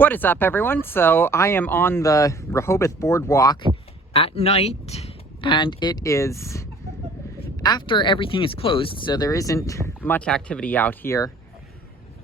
What is up, everyone? So I am on the Rehobeth boardwalk at night, and it is after everything is closed, so there isn't much activity out here.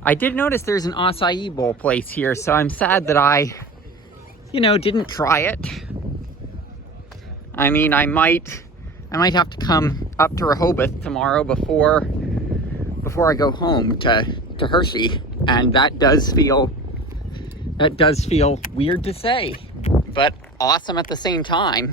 I did notice there's an acai bowl place here, so I'm sad that I, didn't try it. I mean, I might have to come up to Rehobeth tomorrow before I go home to Hershey, and that does feel weird to say, but awesome at the same time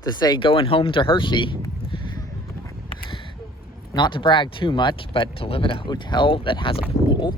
to say going home to Hershey. Not to brag too much, but to live at a hotel that has a pool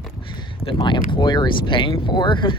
that my employer is paying for.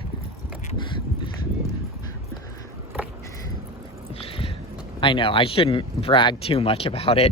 I know, I shouldn't brag too much about it.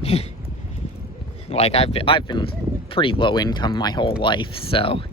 Like, I've been pretty low income my whole life, so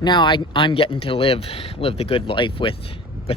now I'm getting to live the good life with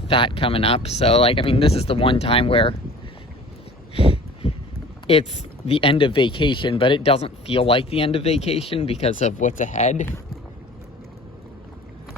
that coming up. So, this is the one time where it's the end of vacation, but it doesn't feel like the end of vacation because of what's ahead.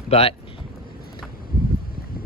But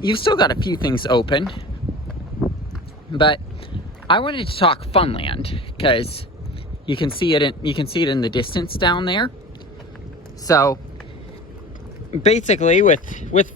you've still got a few things open. But I wanted to talk Funland because you can see it in the distance down there. So basically with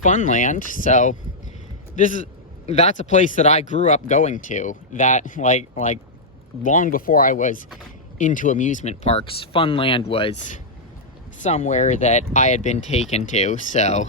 Funland, so that's a place that I grew up going to, that like long before I was into amusement parks. Funland was somewhere that I had been taken to, so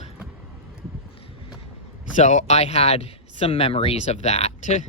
I had some memories of that.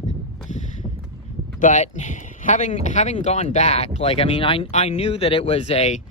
But having gone back, I knew that it was a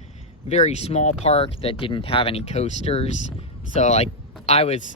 very small park that didn't have any coasters, so I was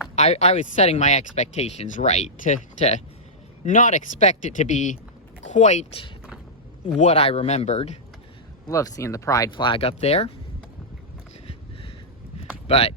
setting my expectations right to not expect it to be quite what I remembered. Love seeing the pride flag up there. But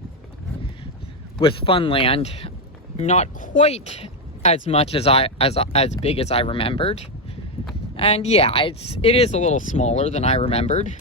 with Funland, not quite as much as big as I remembered. And yeah, it is a little smaller than I remembered.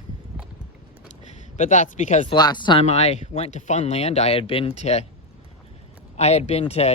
But that's because the last time I went to Funland, I had been to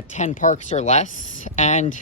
10 parks or less, and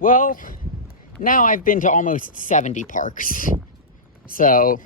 well, now I've been to almost 70 parks. So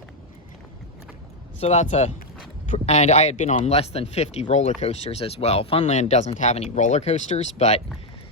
that's and I had been on less than 50 roller coasters as well. Funland doesn't have any roller coasters, but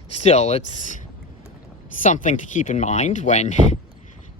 still, it's something to keep in mind when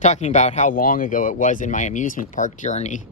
talking about how long ago it was in my amusement park journey.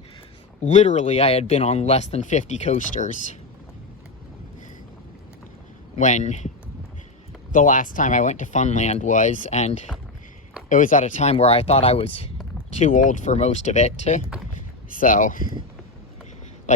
Literally, I had been on less than 50 coasters when the last time I went to Funland was, and it was at a time where I thought I was too old for most of it. So,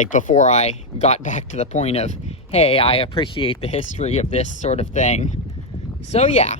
before I got back to the point of, hey, I appreciate the history of this sort of thing. So yeah,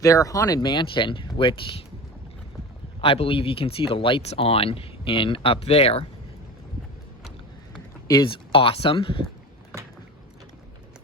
their Haunted Mansion, which I believe you can see the lights on in up there, is awesome.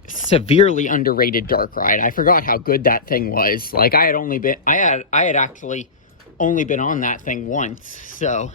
Severely underrated dark ride. I forgot how good that thing was. I had actually only been on that thing once, so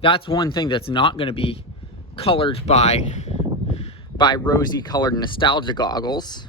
that's one thing that's not going to be colored by rosy colored nostalgia goggles.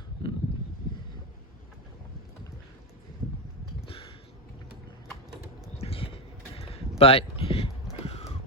But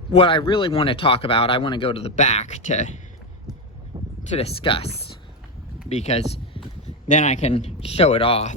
what I really want to talk about, I want to go to the back to discuss, because then I can show it off.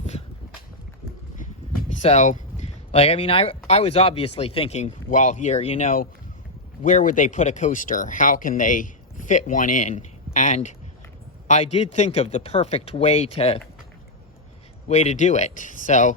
So, I was obviously thinking, well, here, where would they put a coaster? How can they fit one in? And I did think of the perfect way to do it. So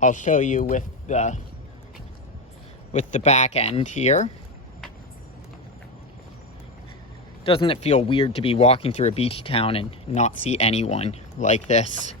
I'll show you with the back end here. Doesn't it feel weird to be walking through a beach town and not see anyone like this?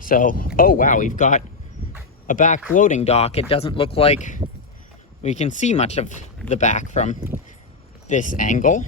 So, oh wow, we've got a back loading dock. It doesn't look like we can see much of the back from this angle.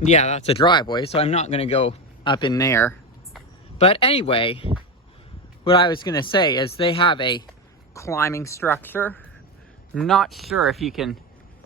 Yeah, that's a driveway, so I'm not going to go up in there. But anyway, what I was going to say is they have a climbing structure. Not sure if you can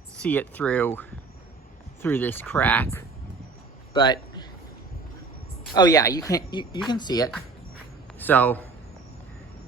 see it through this crack, but oh yeah, you can see it. So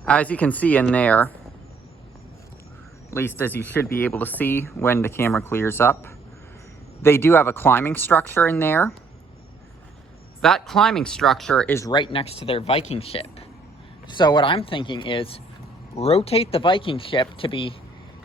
as you can see in there, at least as you should be able to see when the camera clears up, they do have a climbing structure in there. That climbing structure is right next to their Viking ship. So what I'm thinking is rotate the Viking ship to be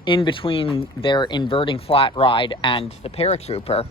in between their inverting flat ride and the paratrooper,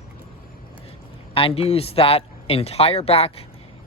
and use that entire back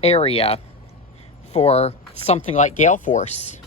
area for something like gale force.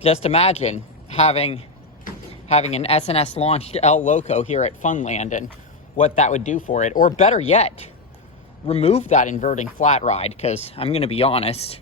Just imagine having an SNS launched El Loco here at Funland and what that would do for it. Or better yet, remove that inverting flat ride, because I'm going to be honest,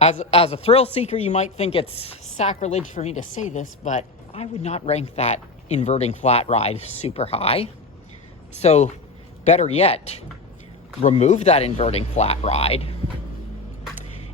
as a thrill seeker, you might think it's sacrilege for me to say this, but I would not rank that inverting flat ride super high. So better yet, remove that inverting flat ride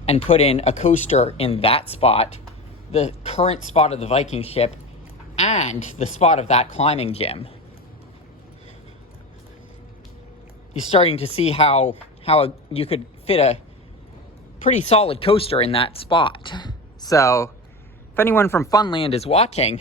and put in a coaster in that spot, the current spot of the Viking ship, and the spot of that climbing gym. You're starting to see how you could fit a pretty solid coaster in that spot. So if anyone from Funland is watching,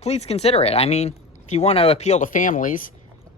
please consider it. I mean, if you want to appeal to families,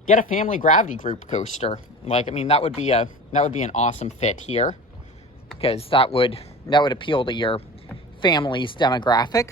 get a family gravity group coaster. Like, I mean, that would be an awesome fit here, because that would appeal to your family's demographic.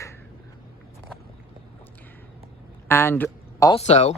And also,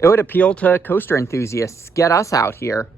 it would appeal to coaster enthusiasts. Get us out here.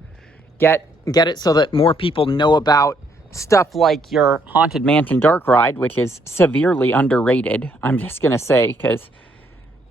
Get it so that more people know about stuff like your Haunted Mansion Dark Ride, which is severely underrated, I'm just going to say, because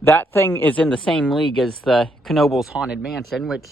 that thing is in the same league as the Knobel's Haunted Mansion, which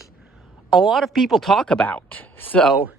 a lot of people talk about. So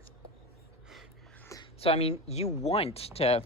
I mean, you want to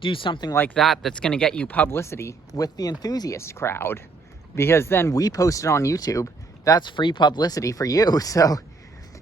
do something like that that's going to get you publicity with the enthusiast crowd, because then we post it on YouTube. That's free publicity for you. So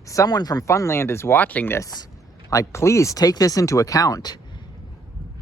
someone from Funland is watching this. Like, please take this into account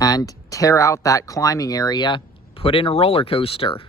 and tear out that climbing area, put in a roller coaster.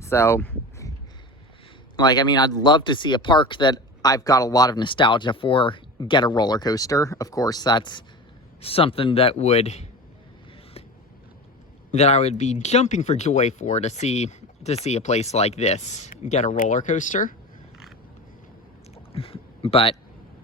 So, like, I mean, I'd love to see a park that I've got a lot of nostalgia for get a roller coaster. Of course, that's something that I would be jumping for joy for, to see a place like this get a roller coaster. But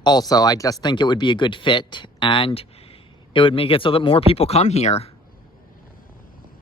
also, I just think it would be a good fit, and it would make it so that more people come here.